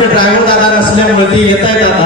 आमचे ड्रायव्हर दादा नसल्यामुळे ते येत आहेत आता.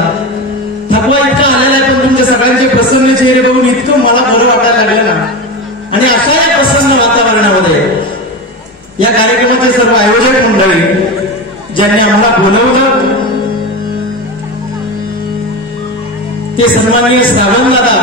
थकवा इतका आलेला आहे, पण तुमच्या सगळ्यांचे प्रसन्न चेहरे बघून इतकं मला बरं वाटायला लागलं ना. आणि अशा या प्रसन्न वातावरणामध्ये या कार्यक्रमाचे सर्व आयोजक मंडळी ज्यांनी आम्हाला बोलवलं ते सन्माननीय श्रावण दादा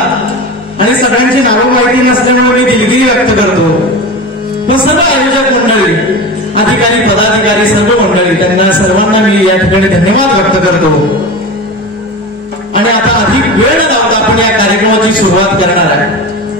आणि सगळ्यांची नावं माहिती नसल्यामुळे मी दिलगिरी व्यक्त करतो. पण सर्व आयोजक मंडळी, अधिकारी, पदाधिकारी, सर्व मंडळी, त्यांना सर्वांना मी या ठिकाणी धन्यवाद व्यक्त करतो. आणि आता अधिक वेळ न लावता आपण या कार्यक्रमाची सुरुवात करणार आहे.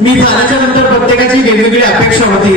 मी इथे आल्याच्या नंतर प्रत्येकाची वेगवेगळी अपेक्षा होती.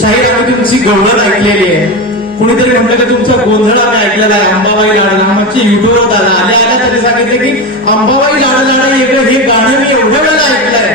शाहीर, आम्ही तुमची गवळण ऐकलेली आहे. कुणीतरी म्हटलं की तुमचा गोंधळ आम्ही ऐकलेला आहे. अंबाबाई लाड आमच्या युट्यूबवर आल्या तरी सांगितले की अंबाबाई लाड हे गाणं मी एवढ्या वेळेला ऐकलंय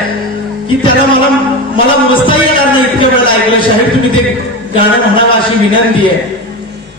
की त्याला मला मोजता येणार नाही, इतक्या वेळेला ऐकलं. शाहीर, तुम्ही ते गाणं म्हणावं अशी विनंती आहे.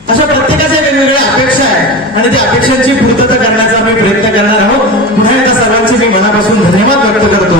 अशा प्रत्येकाच्या वेगवेगळ्या अपेक्षा आहे आणि त्या अपेक्षांची पूर्तता करण्याचा आम्ही प्रयत्न करणार आहोत. पुन्हा एकदा सर्वांचे मी मनापासून धन्यवाद व्यक्त करतो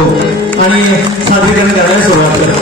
आणि सादरीकरण करायला सुरुवात करतो.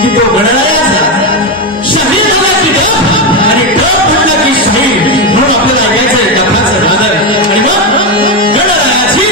की तो गणरायाचा शाहीर झाला की डफ आणि डफ म्हणला की शाहीर, म्हणून आपल्याला ऐकायचंय डफाचं नादर आणि मग गणरायाची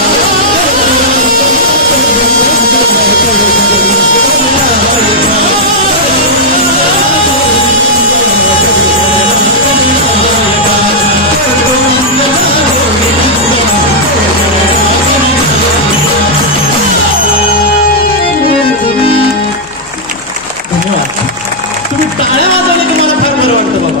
तुम्ही टाळ्या वाजवले तुम्हाला फार बरं वाटतं बाबा.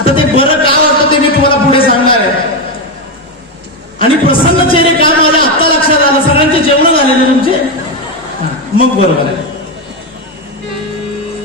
आता ते बरं का वाटतं ते मी तुम्हाला पुढे सांगणार आहे. आणि प्रसन्न चेहरे का माझ्या आत्ता लक्षात आलं. सगळ्यांचे जेवण झालेले तुमचे मग बरोबर आहे.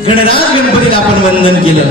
गणराज गणपतीला आपण वंदन केलं.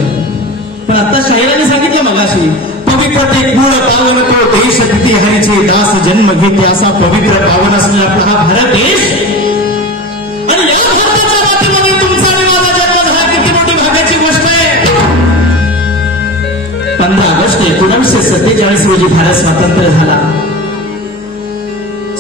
पण आता शाहिराने सांगितलं मगाशी पवित्र ते गुण पावन तो देश तिथे हरीचे दास जन्म घेते असा पवित्र पावन असलेला आपला हा भारत देश. आणि या भारताच्या मातीमध्ये तुमचा आणि माझा जन्म झाला किती मोठी भाग्याची गोष्ट आहे. 15 ऑगस्ट 1947 रोजी भारत स्वातंत्र्य झाला.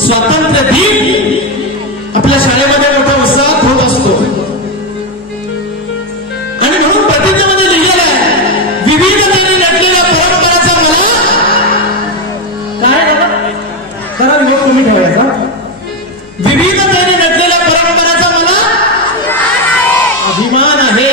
स्वातंत्र्य दिन आपल्या शाळेमध्ये मोठा उत्साहात होत असतो. आणि म्हणून प्रतिज्ञेमध्ये लिहिलेलं आहे विविधतेने नटलेल्या परंपराचा मला काय जरा विनोद कमी ठेवायचा. विविधतेने नटलेल्या परंपराचा मला अभिमान आहे.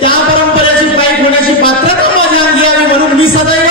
त्या परंपरेची काही होण्याची पात्रता माझ्या अंगी यावी म्हणून मी सदैव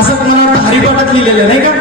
असं मला वाटतं हरिपाठात लिहिलेलं नाही का.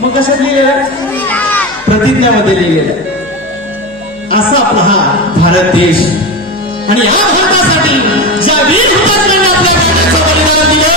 मग कशात लिहिलेलं प्रतिज्ञामध्ये लिहिलेलं. असा आपला हा भारत देश. आणि या भारतासाठी ज्या वीर हुतात्म्यांना आपल्या प्राणाचं बलिदान दिलं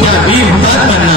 त्या वीर हुतात्म्यांना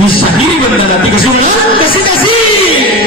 ही शाहिरी वंदना ती कशी म्हणा कशी कशी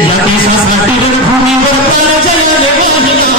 या देशासाठी रणभूमीवर प्राण जयाले वाहिला.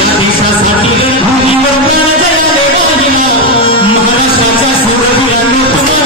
या देशासाठी रणभूमीवर प्राण जयाले वाहिला. महाराष्ट्राच्या शूरवीरांनी तुम्हाला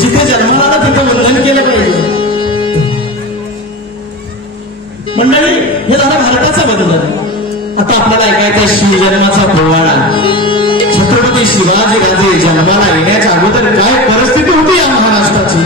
जिथे जन्माला आला तिथे वंदन केलं पाहिजे. मंडळी हे झालं भारताचं वंदन. आता आपल्याला ऐकायचं शिवजन्माचा पोवाडा. छत्रपती शिवाजी राजे जन्माला येण्याच्या अगोदर काय परिस्थिती होती या महाराष्ट्राची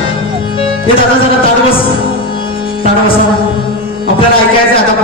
हे दादा जरा ताडबसा आपल्याला ऐकायचं. आता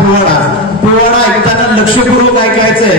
पोवाडा ऐकताना लक्षपूर्वक ऐकायचंय.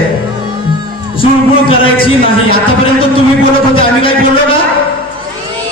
चुळबुळ करायची नाही. आतापर्यंत तुम्ही बोलत होते आम्ही काय बोललो का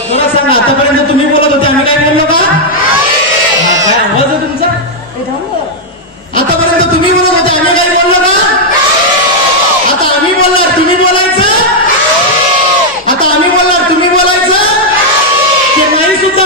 मला सांगा. आतापर्यंत तुम्ही बोलत होते आम्ही काय बोललो का. काय आवाज आहे तुमचा. आतापर्यंत तुम्ही बोलत होते आम्ही काय बोललो का. आता आम्ही बोलणार तुम्ही बोलायचं. आता आम्ही बोलणार तुम्ही बोलायचं की नाही सुद्धा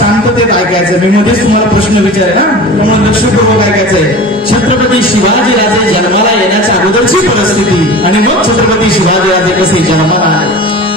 शांततेत ऐकायचं. मी मध्येच तुम्हाला प्रश्न विचारेल ना, त्यामुळे लक्षपूर्वक ऐकायचंय. छत्रपती शिवाजीराजे जन्माला येण्याच्या अगोदरची परिस्थिती आणि मग छत्रपती शिवाजीराजे कसे जन्माला आले.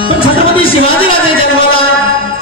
पण छत्रपती शिवाजीराजे जन्माला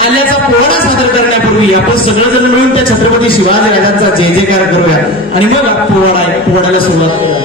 आल्याचा पोवाडा सादर करण्यापूर्वी आपण सगळेजण मिळून त्या छत्रपती शिवाजीराजांचा जय जयकार करूया आणि मग पोवाड्याला सुरुवात करूया.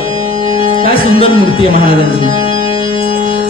काय सुंदर मूर्ती आहे महाराजांची.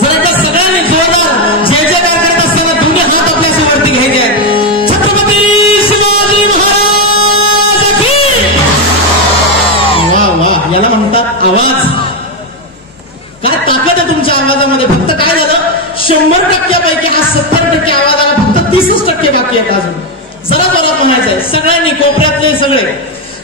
जर एकदा सगळ्यांनी जोरदार जय जयकार करत असताना दोन्ही हात आपल्या वरती घ्यायचे आहेत. छत्रपती शिवाजी महाराज की. वा वा, याला म्हणतात आवाज. काय ताकद आहे तुमच्या आवाजामध्ये. फक्त काय झालं, 100% हा 70% आवाज आला, फक्त 30% बाकी आहेत अजून. जरा जोरात म्हणायचंय सगळ्यांनी, कोपऱ्यातले सगळे.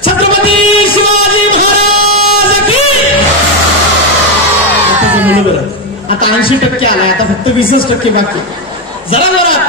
छत्रपती शिवाजी महाराज की. आता जमलं बरं. आता 80% आलाय, आता फक्त 20% बाकी. जरा जोरात.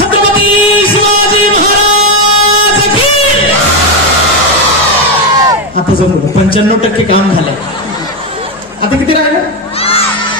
छत्रपती शिवाजी महाराज की. आता जमलं. 95% काम झालंय. आता किती राहिलं?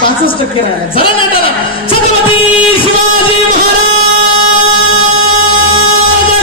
5% राहिलं. जरा नाटाला. छत्रपती शिवाजी महाराज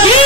की.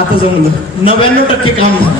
आता जमलं. 99% काम झालं.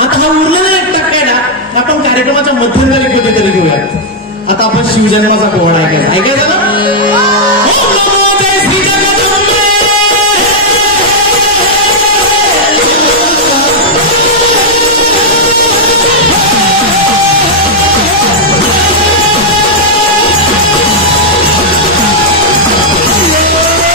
आता हा उरलेला 1% आहे ना, आपण कार्यक्रमाच्या मध्यंतरी कधीतरी घेऊयात. आता आपण शिवजन्माचा पोवाडा ऐकायचा ना.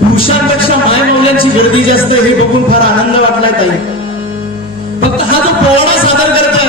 पुरुषांपेक्षा मायमौल्यांची गर्दी जास्त हे बघून फार आनंद वाटलाय ताई. फक्त हा जो पोवाडा सादर करताय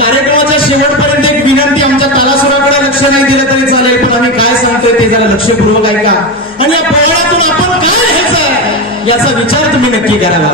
कार्यक्रमाच्या शेवटपर्यंत एक विनंती, आमच्या तालासुराकडे लक्ष नाही दिलं तरी चालेल, पण आम्ही काय सांगतोय ते जरा लक्षपूर्वक ऐका आणि या पोवाड्यातून आपण काय घ्यायचंय याचा विचार तुम्ही नक्की करावा.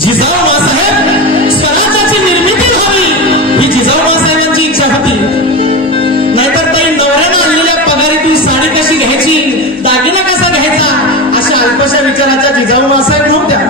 जिजाऊ माँसाहेब स्वराज्याची निर्मिती व्हावी ही जिजाऊ माँसाहेबांची इच्छा होती. नाहीतर ताई नवऱ्यानं आणलेल्या पगारीतून साडी कशी घ्यायची, दागिना कसा घ्यायचा अशा अल्पशा विचाराच्या जिजाऊ माँसाहेब नव्हत्या.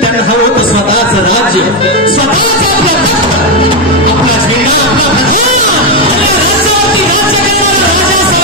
त्यांना हवं होतं स्वतःच राज्य, स्वतःच आपला झेंडा, आपला राज्यावरती राज्य करणारा राजा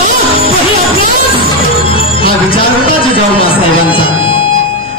हा विचार होता जिजाऊ माँसाहेबांचा.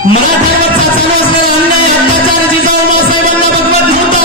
मराठ्यांवरचा चालू असलेला अन्याय अत्याचार जिजाऊ माँसाहेबांना बघवत नव्हता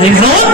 आणि म्हणून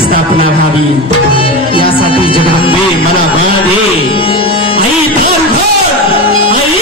स्थापना व्हावी यासाठी जगदंबे मला बळ दे. आई तार घर, आई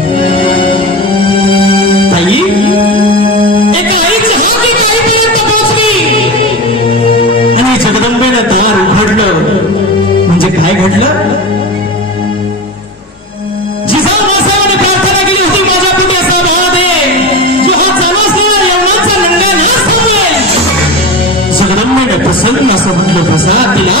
प्रसन्न असं म्हटलं प्रसाद तिला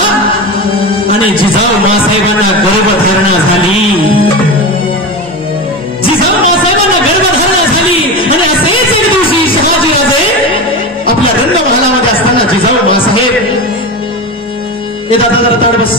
आणि जिजाऊ माँसाहेबांना गर्भधारणा झाली. जिजाऊ माँसाहेबांना गर्भधारणा झाली आणि असेच एक दिवशी शहाजीराजे आपल्या रंगमहालामध्ये असताना जिजाऊ माँसाहेब हे दादा जरा ताड बस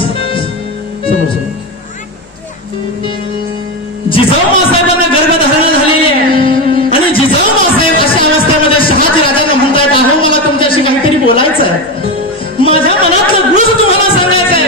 समोर समोर जिजाऊ मासाहेबांना गर्भधारणा झालेली आहे आणि जिजाऊ मासाहेब अशा अवस्थेमध्ये शहाजी राजांना म्हणतायत, अहो मला तुमच्याशी काहीतरी बोलायचं आहे, माझ्या मनातलं गुज तुम्हाला सांगायचं आहे,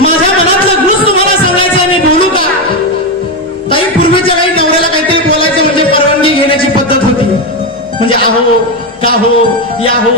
माझ्या मनातलं गुज तुम्हाला सांगायचं आहे, मी बोलू का? ताई, पूर्वीच्या काही नवऱ्याला काहीतरी बोलायचं म्हणजे परवानगी घेण्याची पद्धत होती. म्हणजे अहो, का हो, या हो,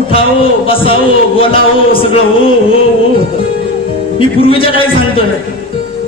उठाओ, बसाओ, बोलाओ, सगळं हो हो हो. मी पूर्वीच्या काळी सांगतोय,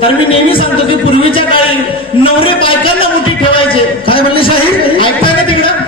कारण मी नेहमी सांगतो की पूर्वीच्या काळी नवरे बायकांना मुठीत ठेवायचे. काय म्हणले शाहीर? ऐकताय ना तिकडं?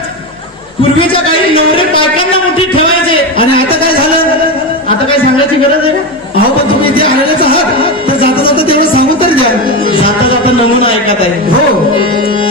पूर्वीच्या काळी नवरे बायकांना मुठीत ठेवायचे. आणि आता काय झालं? आता काय सांगायची गरज आहे का? अहो, पण तुम्ही इथे आलेलेच आहात, तर जाता जाता तेवढं सांगू तरी द्या. जाता जाता नमुना ऐकत आहे. हो,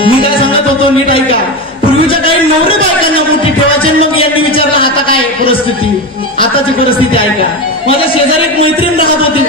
मी काय सांगत होतो नीट ऐका. पूर्वीच्या काळी नवरे बायकांना मुठीत ठेवायचे. मग यांनी विचारलं, आता काय परिस्थिती? आताची परिस्थिती ऐका. माझ्या शेजारी एक मैत्रीण राहत होती.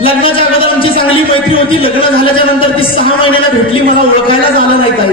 लग्नाच्या अगोदर आमची चांगली मैत्री होती. लग्न झाल्याच्या नंतर ती 6 महिन्याला भेटली. मला ओळखायलाच आलं नाही. ताई,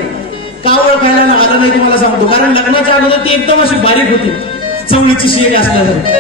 का ओळखायला आलं नाही तुम्हाला सांगतो. कारण लग्नाच्या अगोदर ती एकदम अशी बारीक होती, चवळीची शेरी असल्यासारखी.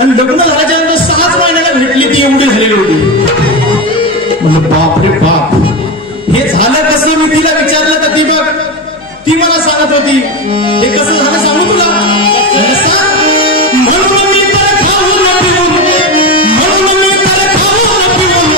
आणि लग्न झाल्याच्या नंतर 6 महिन्याला भेटली, ती एवढी झालेली होती. म्हणलं बाप रे बाप, हे झालं कसं? मी तिला विचारलं तर ती बघ, ती मला सांगत होती, हे कसं झालं सांगू तुला? म्हणून मी तर खाऊ न पिऊन, म्हणून मी तर खाऊ न पिऊन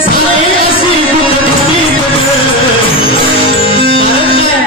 झाले अशी गुणवती. कारण काय?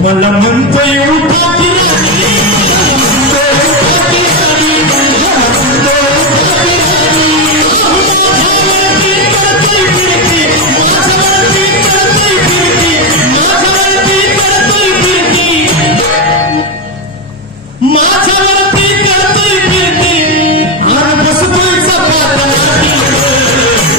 मला म्हणतोय उठा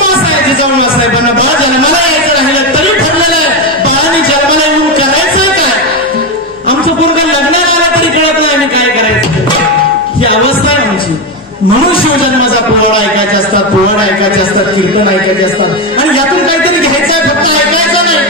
मास आहे जिजाऊ साहेबांना बाळ जन्माला यायचं राहिलं तरी ठरलेलं आहे बाळाने जन्माला येऊन करायचंय काय आमचं पोरग लग्नाला आलं तरी कळत नाही आम्ही काय करायचं ही अवस्था आहे आमची म्हणून शिवजन्माचा पोवाडा ऐकायचे असतात पोवाडा ऐकायचे असतात कीर्तन ऐकायचे असतात आणि यातून काहीतरी घ्यायचं आहे फक्त ऐकायचं नाही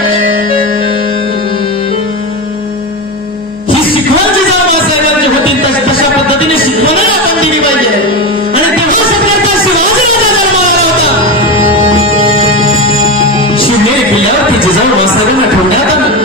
ही शिकवण जिजाऊ साहेबांची होती तशा पद्धतीने शिकवणही आपण दिली पाहिजे आणि तेव्हा सगळ्याचा शिवाजीराजा जन्माला आला होता शिवनेरी किल्ल्यावरती जिजाऊ साहेबांना ठेवण्यात आलं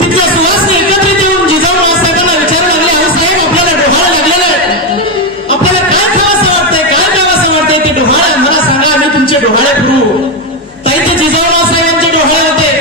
तिथल्या सुवासने एकत्रित येऊन जिजाऊ साहेबांना विचारू लागले अहो साहेब आपल्याला डोहाळे लागलेले आहेत आपल्याला काय खावंसं वाटतंय काय खावंसं वाटतंय ते डोहाळे मला सांगा आम्ही तुमचे डोहाळे पुरू ताई ते जिजाऊ साहेबांचे डोहाळे होते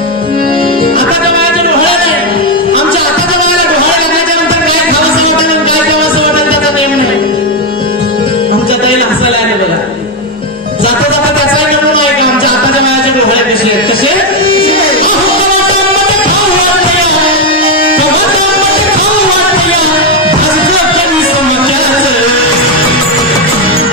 आताच्या वयाचे डोहाळे नाही आमच्या आताच्या वयाला डोहाळे लागल्याच्या नंतर काय खावंसं वाटेल आणि काय खावंसं वाटेल त्याचा नेम नाही आमच्या ताईला हसायला आले बघा जाता जाता त्याचाही नमुना आहे का आमच्या आताच्या वयाचे डोहाळे कसे आहेत कसे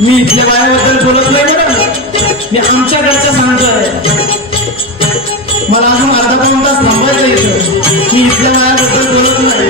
मी इथल्या बायाबद्दल बोलत नाही बरं मी आमच्याकडचं सांगतोय मला अजून अर्धा पाऊण तास थांबायचं इथं मी इथल्या बायाबद्दल बोलत नाही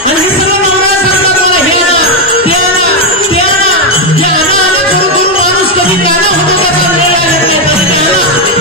आणि हे सगळं नवरा सांगतात मला हे आणा ते आणा ते आणा हे आणा आणा करू करू माणूस कधी काना होतो त्याचा वेळ आहे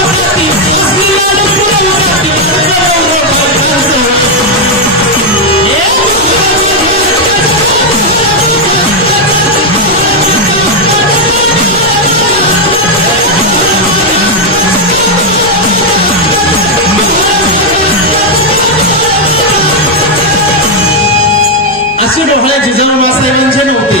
असे डोहाळे जिजाऊ साहेबांचे नव्हते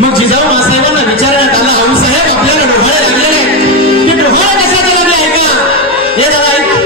मग जिजाऊ साहेबांना विचारण्यात आलं आऊ साहेब आपल्याला डोहाळे लागले नाही हे डोहाळे कशाचे लागले ऐका हे दादा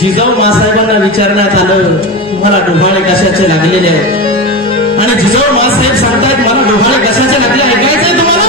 जिजाऊ साहेबांना विचारण्यात आलं तुम्हाला डोहाळे कशाचे लागलेले आहेत आणि जिजाऊ साहेब सांगतायत मला डोहाळे कशाचे लागले ऐकायचंय तुम्हाला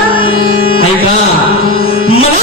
ऐका मला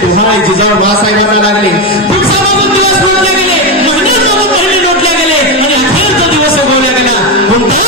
डोहाळे जिजाऊ साहेबांना लागले दिवसामागून दिवस लोटले गेले महिन्यामागून महिने लोटले गेले आणि अखेर तो दिवस उगवला गेला कोणता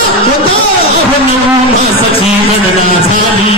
मासाची गणना झाली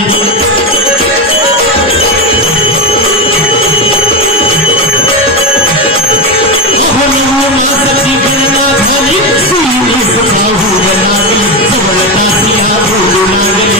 मासाची गणना झाली सुईस चाहून लागली जवळतासिया बोलू लागली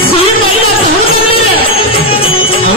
सुई पहिला चाहून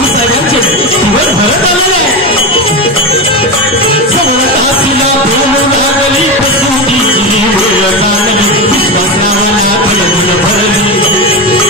साहेबांचे दिवस भरत आलेले जवळतासिला बोलू लागली प्रसूतीची वेळ लागली विश्वासाला कलंन भरली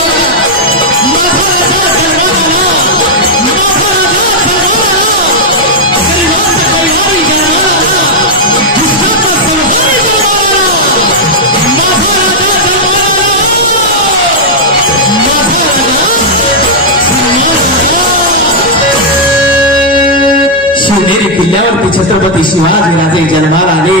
किल्ल्यावरती छत्रपती शिवाजी राजे जन्माला आले.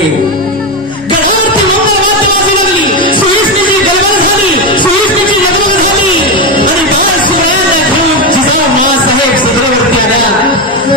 गडावरती मंगळवाद्य वाजू लागली. सुईसनीची गलबल झाली. सुईसनीची लगबग झाली आणि बाळ शिवरायांना घेऊन जिजाऊसाहेब सदरावरती आल्या.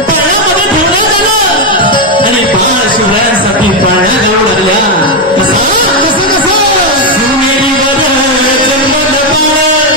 पाळण्यामध्ये ठेवण्यात आलं आणि बाळ शिवरायांसाठी पाळण्या घालू लागल्या. कसं शिवनेरीवर जन्मलं बाळ,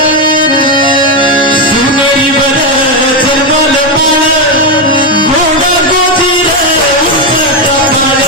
शिवनेरीवर जन्मलं बाळ, गोडा गोजीर उंच कपाळ,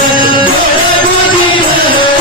गोडा गोजीर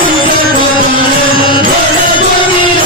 उंच कपाळ, गोडा गोजीर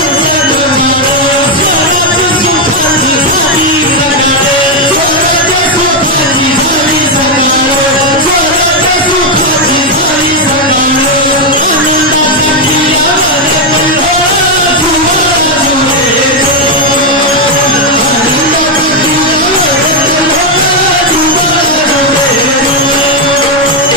उंच कपाळ, स्वराज्य सुखाची झाली सकाळ, स्वराज्य सुखाची झाली सकाळ, स्वराज्य सुखाची झाली सकाळ, आनंदाच्या किल्ल्यावर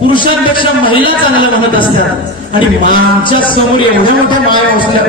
पुरुषांपेक्षा महिला चांगलं म्हणत असतात. आणि आमच्या समोर एवढ्या मोठ्या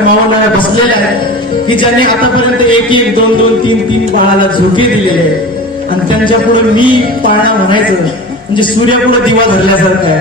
मावळ्या बसलेल्या आहेत की ज्यांनी आतापर्यंत 1-1, 2-2, 3-3 बाळाला झोके दिलेले आहेत. आणि त्यांच्या पुढे मी पाळणा म्हणायचं म्हणजे सूर्यापुढे दिवा धरल्यासारखं आहे.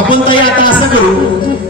आपण ताई आता असं करू,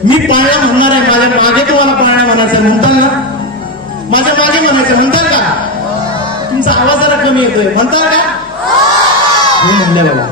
मी पाळणा म्हणणार आहे, माझ्या मागे तुम्हाला पाळणा म्हणायचं म्हणताल ना? माझ्या मागे म्हणायचं म्हणताल का? तुमचा आवाज जरा कमी येतोय, म्हणताल का? हो म्हणल्या बाबा.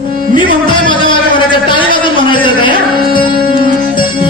मी म्हणतोय माझ्या मागे म्हणायचं, टाळी वाजून म्हणायचं काय?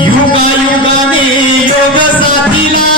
युगा युगाने योग साथीला.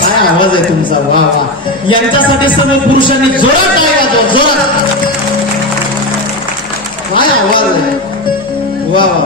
काय आवाज आहे तुमचा, वा वा. यांच्यासाठी सर्व पुरुषांनी जोरात टाळी वाजवा, जोरात. काय आवाज आहे, वा वा.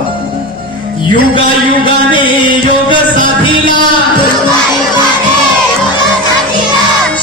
युगा युगाने योग साथीला,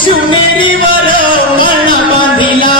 शिवनेरीवर पाळणा बांधिला,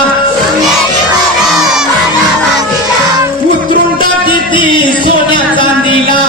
उतरून टाकी ती सोन्या चांदीला.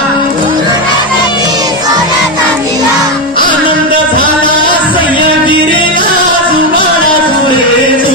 आनंद झाला सह्यागिरीला, जुबाडा तुरे तू.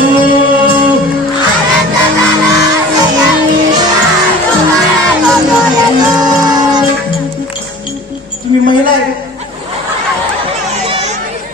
तुम्ही महिला आहे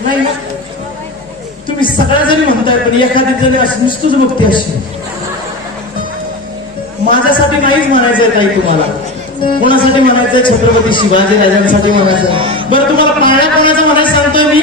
नाही ना? तुम्ही सगळ्या जणी म्हणताय, पण एखादी जणी अशी नुसतंच बघते अशी. माझ्यासाठी नाहीच म्हणायचंय काही तुम्हाला. कोणासाठी म्हणायचंय? छत्रपती शिवाजी राजांसाठी म्हणायचं. बरं तुम्हाला पाळणा कोणाचा म्हणायचं सांगतोय मी?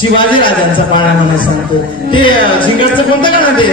शिवाजी राजांचा पाळणा म्हणायचं सांगतोय. ते झिंगडचं कोणतं गाणं ते?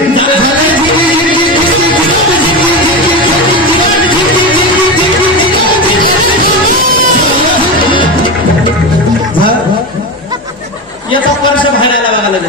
याचा स्पर्श बाहेर आला बघायला.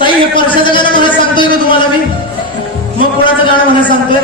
ताई हे परशाचं गाणं म्हणायला सांगतोय का तुम्हाला मी? मग कोणाचं गाणं म्हणायला सांगतोय?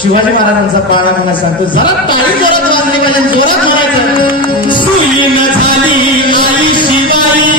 शिवाजी महाराजांचा पाळणा म्हणायला सांगतोय. जरा टाळी जोरात वाजली पाहिजे, जोरात म्हणायचं. सुईन झाली आई शिवाई,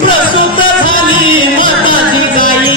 प्रसूत झाली माताची गाई,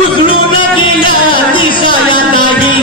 उजळून गेल्या दिशा या दागी,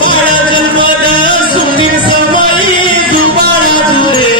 बाळ जन्मद सुखी समयी जुबाळा जुरे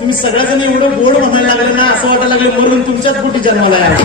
तुम्ही सगळ्याजण एवढं गोड म्हणायला लागले ना, असं वाटायला लागले मरून तुमच्याच पोटी जन्माला आहे.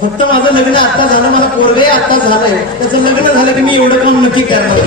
फक्त माझं लग्न आता झालं, मला पोरगे आता झालंय, त्याचं लग्न झालं की मी एवढं काम नक्की करणार.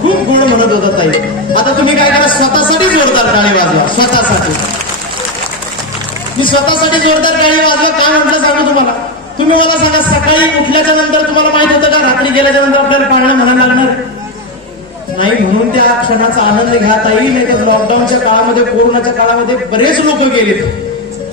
खूप गोड म्हणत होता ताई. आता तुम्ही काय करा, स्वतःसाठी जोरदार टाळी वाजवा. स्वतःसाठी मी स्वतःसाठी जोरदार टाळी वाजवा. काय म्हटलं सांगू तुम्हाला? तुम्ही मला सांगा, सकाळी उठल्याच्या नंतर तुम्हाला माहित होतं का रात्री गेल्याच्या नंतर आपल्याला पाळणा म्हणायला लागणार नाही? म्हणून त्या क्षणाचा आनंद घ्याता येईल. नाही तर लॉकडाऊनच्या काळामध्ये, कोरोनाच्या काळामध्ये बरेच लोक गेलेत,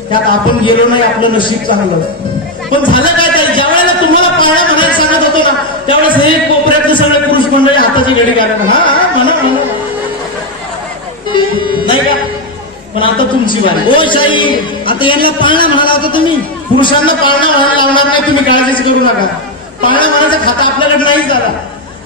त्यात आपण गेलो नाही, आपलं नशीब चांगलं. पण झालं काय ताई, ज्या वेळेला तुम्हाला पाळणा म्हणायला सांगत होतो ना, त्यावेळेस हे कोपऱ्यातले सगळे पुरुष मंडळी हाताची घडी घालत, हा म्हणा म्हणा, नाही का? पण आता तुमची वारी. ओ शाही, आता यांना पाळणा म्हणाला होता तुम्ही. पुरुषांना पाळणा म्हणायला लावणार नाही, तुम्ही काळजीच करू नका. पाळणा म्हणायचा खाता आपल्याकडे नाहीच झाला.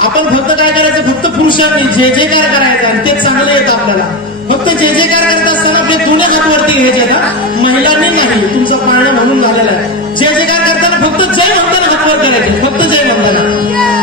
आपण फक्त काय करायचं, फक्त पुरुषांनी जे जे कार करायचं आणि ते चांगलं येतं आपल्याला. फक्त जे जे कार करत असताना आपले दोन्ही हात वरती घ्यायचे ना, महिलांनी नाही. तुमचा पाळणा म्हणून झालेला आहे. जे जे कार करताना फक्त जय म्हणताना हात वर करायचे, फक्त जय म्हणताना.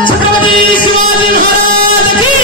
छत्रपती शिवाजी महाराज की,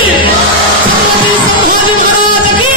छत्रपती संभाजी महाराज की,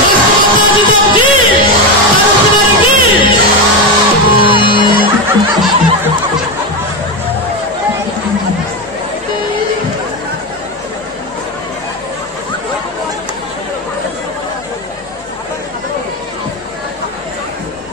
राष्ट्रमाता जिजाऊ की, क्रांतिकारी की.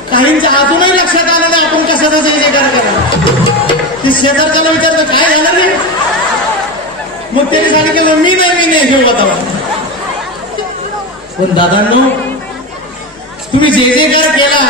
काहींच्या अजूनही लक्षात आलं नाही आपण कशाचा जय जयकार करा. ते शेजारच्याला विचारतं काय झालं रे, मग त्यांनी सांगितलं मी नाही घेऊ आता. पण दादांनो, तुम्ही जय जयकार केला,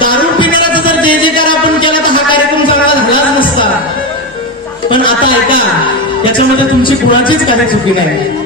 दारू पिणाराचा जर जय जयकार आपण केला तर हा कार्यक्रम चांगला झालाच नसता. पण आता ऐका, याच्यामध्ये तुमची कुणाचीच काही चुकी नाही.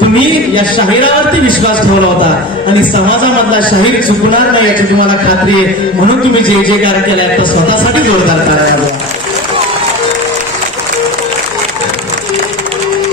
तुम्ही या शाहिरावरती विश्वास ठेवला होता आणि समाजामधला शाहीर चुकणार नाही याची तुम्हाला खात्री आहे. म्हणून तुम्ही जे जयकार केलाय, तर स्वतःसाठी जोरदार करायला.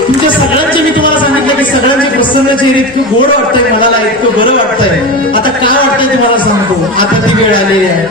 तुमच्या सगळ्यांचे मी तुम्हाला सांगितलं की सगळ्यांचे प्रसन्न चेहरे इतकं गोड वाटतंय, मला इतकं बरं वाटतंय. आता काय वाटतंय तुम्हाला सांगतो. आता ती वेळ आलेली आहे.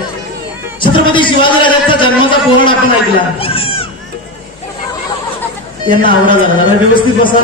छत्रपती शिवाजीराजांचा जन्माचा पोवाडा आपण ऐकला. यांना आवरा झाला, व्यवस्थित बसा.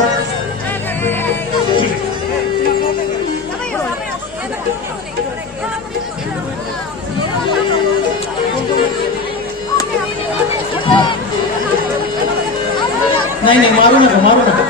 नाही मारू नका, मारू नका.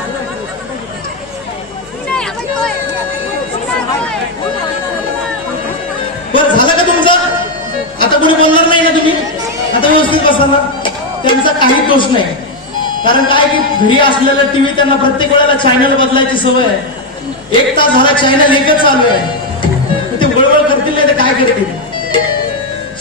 बरं झालं का तुमचं? आता कोणी बोलणार नाही ना तुम्ही? आता व्यवस्थित बसा ना. त्यांचा काही दोष नाही. कारण काय की घरी असलेला टीव्ही त्यांना प्रत्येक वेळेला चॅनल बदलायची सवय आहे. 1 तास झाला चॅनल एकच चालू आहे. ते वळवळ करतील नाही तर काय करतील.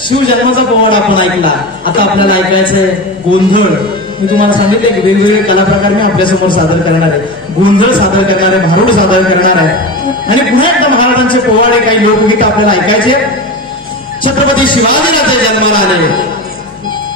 शिवजन्माचा पोवाडा आपण ऐकला. आता आपल्याला ऐकायचंय गोंधळ. मी तुम्हाला सांगितले की वेगवेगळे कलाप्रकार मी आपल्यासमोर सादर करणार आहे. गोंधळ सादर करणार आहे, भारुड सादर करणार आहे आणि पुन्हा एकदा महाराजांचे पोवाडे, काही लोकगीत आपल्याला ऐकायचे. छत्रपती शिवाजीराजे जन्माला आले.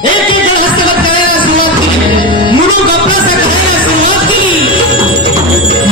एक एक जण हस्तगत करायला सुरुवात केली. म्हणून गप्पासा करायला सुरुवात केली.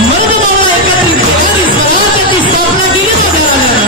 मर्दमाला एकत्रित केली. स्वराज्याची स्थापना केली महाराजांनी.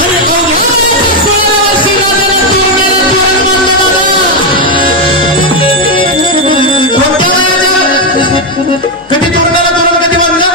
आणि अवघ्या 16 वर्षी राजाला तोरण्याला तोरण बांधलं आलं. कोणत्या वयाच्या? कधी तोरण्याला तोरण कधी बांधलं?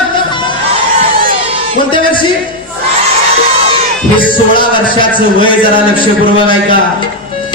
कोणत्या वर्षी? हे 16 वर्षाचं वय. जरा लक्षपूर्वक ऐका.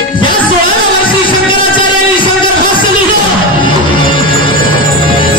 या 16व्या वर्षी शंकराचार्यांनी शंकर भाष्य लिहिलं.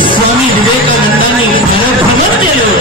स्वामी विवेकानंदांनी भ्रमण केलं.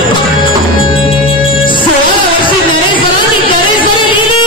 16 वर्षी नरेश्वरांनी करेश्वरी लिहिली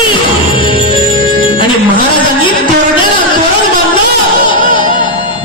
आणि महाराजांनी तोरण्याला तोरण बांधलं.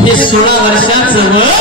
हे 16 वर्षाचं वय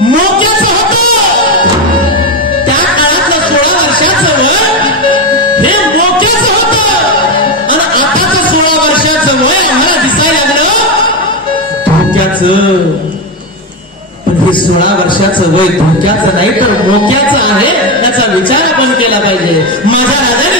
मोक्याचं होतं. त्या काळातलं 16 वर्षाचं वय हे 16 वर्षाचं वय धोक्याचं नाही तर मोक्याचं आहे याचा विचार आपण केला पाहिजे. माझ्या राजाने